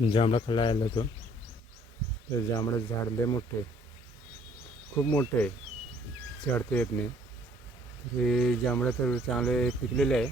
जांभळा खायला आलो होतो. तर जांभळाचं झाड लय मोठे आहे, खूप मोठे आहे, चढता येत नाही. हे जांभळं तर चांगले पिकलेले आहे.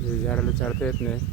हे झाडाला चढता येत नाही.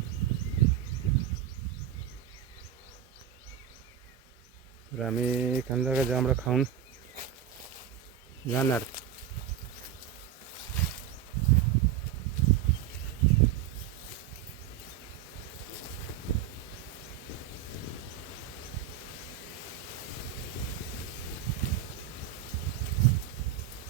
तर आम्ही एखादा का जांभळं खाऊन जाणार.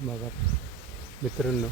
बघा मित्रांनो,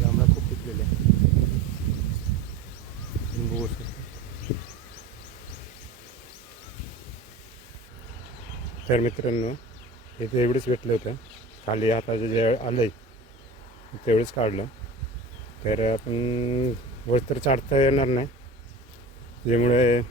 जांभळा खूप पिकलेले आहे. बघू शकतो. तर मित्रांनो, इथे एवढंच भेटलं होतं. खाली आता जे आलं आहे तेवढंच काढलं. तर आपण वर तर चढता येणार नाही, त्यामुळे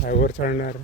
काय वर चढणार.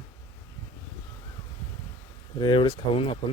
तर एवढंच खाऊन आपण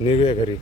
निघूया घरी.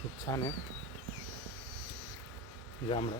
खूप छान आहे जांभळं.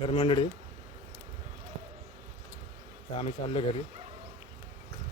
तर मंडळी, तर आम्ही चाललो घरी.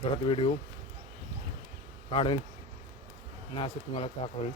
परत व्हिडिओ काढेन आणि असं तुम्हाला दाखवेल.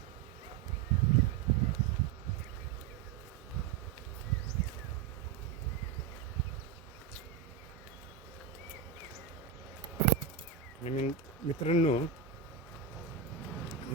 आणि मित्रांनो,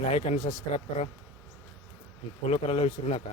लाईक आणि सबस्क्राईब करा आणि फॉलो करायला विसरू नका.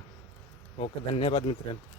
ओके, धन्यवाद मित्रांनो.